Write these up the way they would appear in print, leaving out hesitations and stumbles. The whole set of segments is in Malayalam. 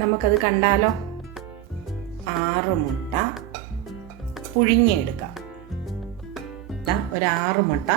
നമുക്കത് കണ്ടാലോ? 6 മുട്ട പുഴുങ്ങിയെടുക്കാം. ഒരു 6 മുട്ട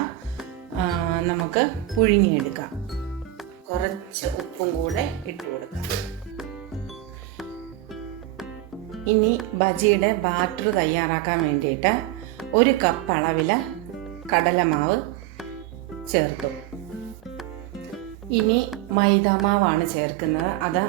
നമുക്ക് പുഴുങ്ങിയെടുക്കാം. കുറച്ച് ഉപ്പും കൂടെ ഇട്ട് കൊടുക്കാം. ഇനി ബജിയുടെ ബാറ്റർ തയ്യാറാക്കാൻ വേണ്ടിയിട്ട് 1 കപ്പ് അളവിൽ കടലമാവ് ചേർത്തു. ഇനി മൈദാമാവാണ് ചേർക്കുന്നത്. അത്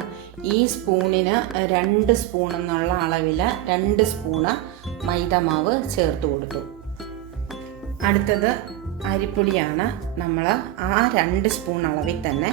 ഈ സ്പൂണിന് 2 സ്പൂൺ എന്നുള്ള അളവിൽ 2 സ്പൂണ് മൈദാമാവ് ചേർത്ത് കൊടുത്തു. അടുത്തത് അരിപ്പൊടിയാണ്. നമ്മൾ ആ 2 സ്പൂൺ അളവിൽ തന്നെ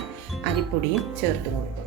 അരിപ്പൊടിയും ചേർത്ത് കൊടുത്തു.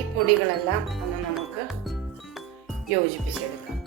ഈ പൊടികളെല്ലാം ഒന്ന് നമുക്ക് യോജിപ്പിച്ചെടുക്കാം.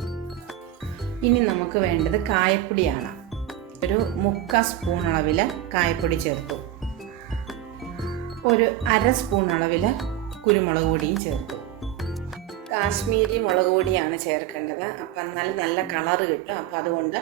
ഇനി നമുക്ക് വേണ്ടത് കായപ്പൊടിയാണ്. ഒരു 3/4 സ്പൂൺ അളവിൽ കായപ്പൊടി ചേർത്തു. ഒരു 1/2 സ്പൂൺ അളവിൽ കുരുമുളക് പൊടിയും ചേർത്തു. കാശ്മീരി മുളക് പൊടിയാണ് ചേർക്കേണ്ടത്. അപ്പം നല്ല കളറ് കിട്ടും. അപ്പം അതുകൊണ്ട്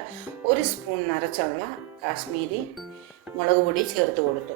1 സ്പൂൺ നിറച്ചുള്ള കാശ്മീരി മുളക് പൊടി ചേർത്ത് കൊടുത്തു.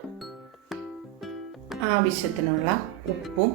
ആവശ്യത്തിനുള്ള ഉപ്പും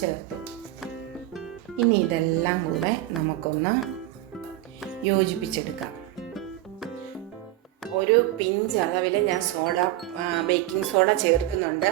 ചേർത്തു. ഇനി ഇതെല്ലാം കൂടെ നമുക്കൊന്ന് യോജിപ്പിച്ചെടുക്കാം. ഒരു പിഞ്ച് അളവിൽ ഞാൻ ബേക്കിംഗ് സോഡ ചേർക്കുന്നുണ്ട്.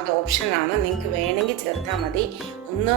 അത് ഓപ്ഷനാണ്. നിങ്ങൾക്ക് വേണമെങ്കിൽ ചേർത്താൽ മതി. ഒന്ന്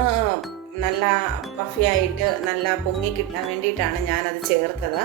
നല്ല പഫിയായിട്ട് നല്ല പൊങ്ങി കിട്ടാൻ വേണ്ടിയിട്ടാണ് ഞാനത് ചേർത്തത്.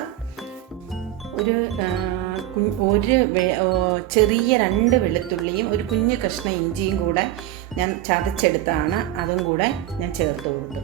ഒരു ചെറിയ 2 വെളുത്തുള്ളിയും ഒരു കുഞ്ഞു കഷ്ണം ഇഞ്ചിയും കൂടെ ഞാൻ ചതച്ചെടുത്താണ്. അതും കൂടെ ഞാൻ ചേർത്ത് കൊടുത്തു.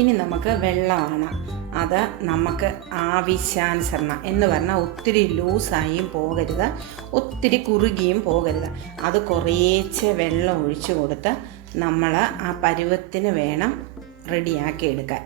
ഇനി നമുക്ക് വെള്ളമാണ്. അത് നമുക്ക് ആവശ്യാനുസരണം എന്ന് പറഞ്ഞാൽ ഒത്തിരി ലൂസായും പോകരുത്, ഒത്തിരി കുറുകിയും പോകരുത്. അത് കുറേശ്ശെ വെള്ളം ഒഴിച്ചു കൊടുത്ത് നമ്മൾ ആ പരുവത്തിന് വേണം റെഡിയാക്കി എടുക്കാൻ.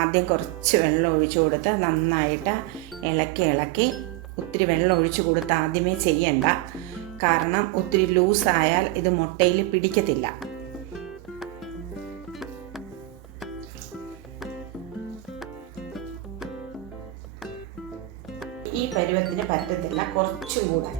ആദ്യം കുറച്ച് വെള്ളം ഒഴിച്ചു കൊടുത്ത് നന്നായിട്ട് ഇളക്കി ഒത്തിരി വെള്ളം ഒഴിച്ചു കൊടുത്ത് ആദ്യമേ ചെയ്യണ്ട. കാരണം ഒത്തിരി ലൂസായാൽ ഇത് മുട്ടയിൽ പിടിക്കത്തില്ല. ഈ പരുവത്തിന് പറ്റത്തില്ല. കുറച്ചും കൂടെ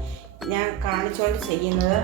ഞാൻ കാണിച്ചുകൊണ്ട് ചെയ്യുന്നത്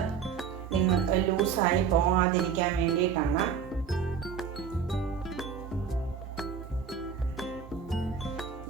നിങ്ങൾ ലൂസായി പോകാതിരിക്കാൻ വേണ്ടിയിട്ടാണ്.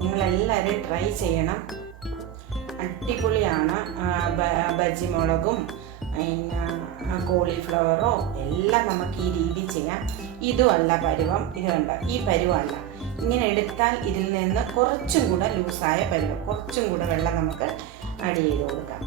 നിങ്ങളെല്ലാവരും ട്രൈ ചെയ്യണം. അടിപൊളിയാണ്. ബജി മുളകും പിന്നെ കോളിഫ്ലവറോ എല്ലാം നമുക്ക് ഈ രീതി ചെയ്യാം. ഇതുമല്ല പരുവം. ഇത് കണ്ട ഈ പരുവമല്ല. ഇങ്ങനെ എടുത്താൽ ഇതിൽ നിന്ന് കുറച്ചും കൂടെ ലൂസായ പരുവം, കുറച്ചും കൂടെ വെള്ളം നമുക്ക് ആഡ് ചെയ്ത് കൊടുക്കാം.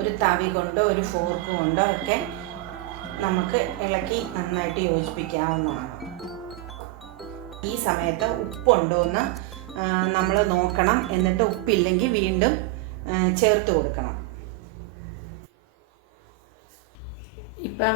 ഒരു തവി കൊണ്ടോ ഒരു ഫോർക്ക് കൊണ്ടോ ഒക്കെ നമുക്ക് ഇളക്കി നന്നായിട്ട് യോജിപ്പിക്കാവുന്നതാണ്. ഈ സമയത്ത് ഉപ്പുണ്ടോ എന്ന് നമ്മൾ നോക്കണം. എന്നിട്ട് ഉപ്പില്ലെങ്കിൽ വീണ്ടും ചേർത്ത് കൊടുക്കണം. ഇപ്പം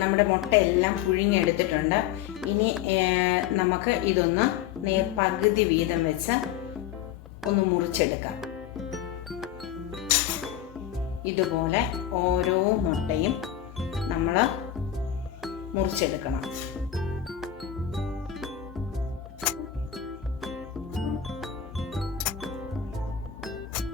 നമ്മുടെ മുട്ടയെല്ലാം പുഴുങ്ങിയെടുത്തിട്ടുണ്ട്. ഇനി നമുക്ക് ഇതൊന്ന് പകുതി വീതം വെച്ച് ഒന്ന് മുറിച്ചെടുക്കാം. ഇതുപോലെ ഓരോ മുട്ടയും നമ്മൾ മുറിച്ചെടുക്കണം.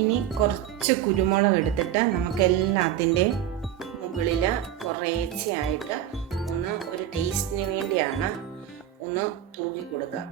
ഇനി കുറച്ച് കുരുമുളക് എടുത്തിട്ട് നമുക്ക് എല്ലാത്തിൻ്റെ മുകളിൽ കുറേശ്ശെയായിട്ട് ഒന്ന് ഒരു ടേസ്റ്റിന് വേണ്ടിയാണ് ഒന്ന് തൂക്കി കൊടുക്കുക.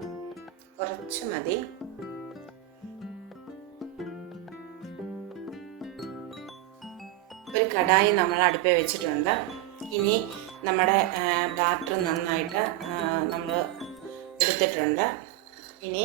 കുറച്ച് മതി. ഒരു കടായി നമ്മൾ അടുപ്പിൽ വെച്ചിട്ടുണ്ട്. ഇനി നമ്മുടെ ബാറ്റർ നന്നായിട്ട് നമ്മൾ എടുത്തിട്ടുണ്ട്. ഇനി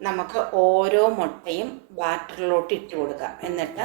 നമുക്ക് ഓരോ മുട്ടയും ബാറ്ററിലോട്ട് ഇട്ട് കൊടുക്കാം. എന്നിട്ട്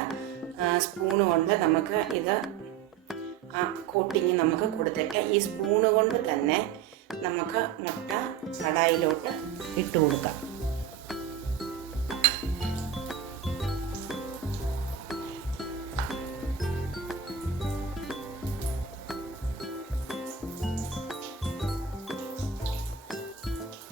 സ്പൂണ് കൊണ്ട് നമുക്ക് ഇത് കോട്ടിങ് നമുക്ക് കൊടുത്തിട്ട് ഈ സ്പൂണ് കൊണ്ട് തന്നെ നമുക്ക് മുട്ട കടായിലോട്ട് ഇട്ട് കൊടുക്കാം.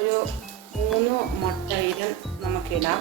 ഒരു 3 മുട്ട വീതം നമുക്കിടാം.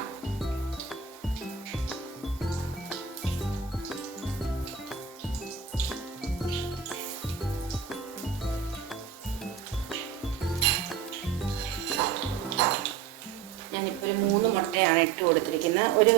മുട്ടയാണ് ഇട്ട് കൊടുത്തിരിക്കുന്നത്. ഒരു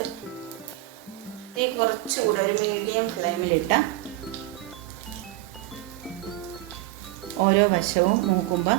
തീ കുറച്ചുകൂടെ ഒരു മീഡിയം ഫ്ലെയിമിലിട്ട് ഓരോ വശവും മൂക്കുമ്പോൾ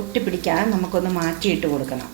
ഒട്ടിപ്പിടിക്കാതെ നമുക്കൊന്ന് മാറ്റിയിട്ട് കൊടുക്കണം.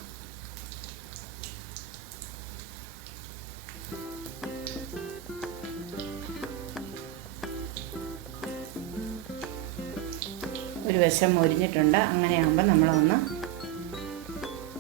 ഒരു വശം മൊരിഞ്ഞിട്ടുണ്ട്. അങ്ങനെയാകുമ്പോൾ നമ്മളൊന്ന്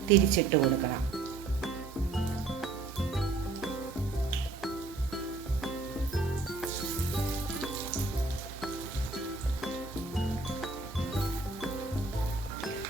തിരിച്ചിട്ട് കൊടുക്കണം.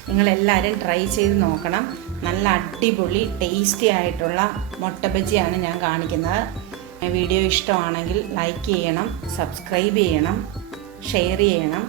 നിങ്ങളെല്ലാവരും ട്രൈ ചെയ്ത് നോക്കണം. നല്ല അടിപൊളി ടേസ്റ്റി ആയിട്ടുള്ള മുട്ട ബജിയാണ് ഞാൻ കാണിക്കുന്നത്. വീഡിയോ ഇഷ്ടമാണെങ്കിൽ ലൈക്ക് ചെയ്യണം, സബ്സ്ക്രൈബ് ചെയ്യണം, ഷെയർ ചെയ്യണം.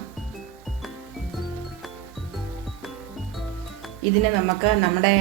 ഇതിന് നമുക്ക് നമ്മുടെ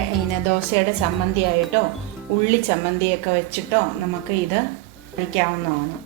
ദോശയുടെ ചമ്മന്തിയായിട്ടോ ഉള്ളി ചമ്മന്തിയൊക്കെ വെച്ചിട്ടോ നമുക്ക് ഇത് കഴിക്കാവുന്നതാണ്.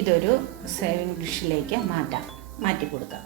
ഇതൊരു സേവിങ് ഡിഷിലേക്ക് മാറ്റി കൊടുക്കാം.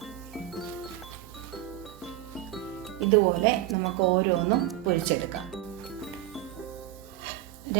ഇതുപോലെ നമുക്ക് ഓരോന്നും പൊരിച്ചെടുക്കാം.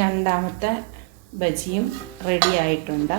രണ്ടാമത്തെ ബജിയും റെഡി ആയിട്ടുണ്ട്.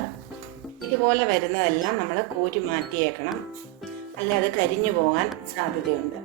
ഇതുപോലെ വരുന്നതെല്ലാം നമ്മൾ കോരി മാറ്റിയേക്കണം, അല്ലാതെ കരിഞ്ഞു പോകാൻ സാധ്യതയുണ്ട്.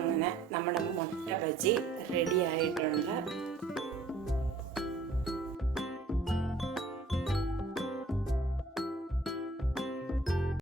അങ്ങനെ നമ്മുടെ മുട്ട ബജി റെഡി ആയിട്ടുണ്ട്.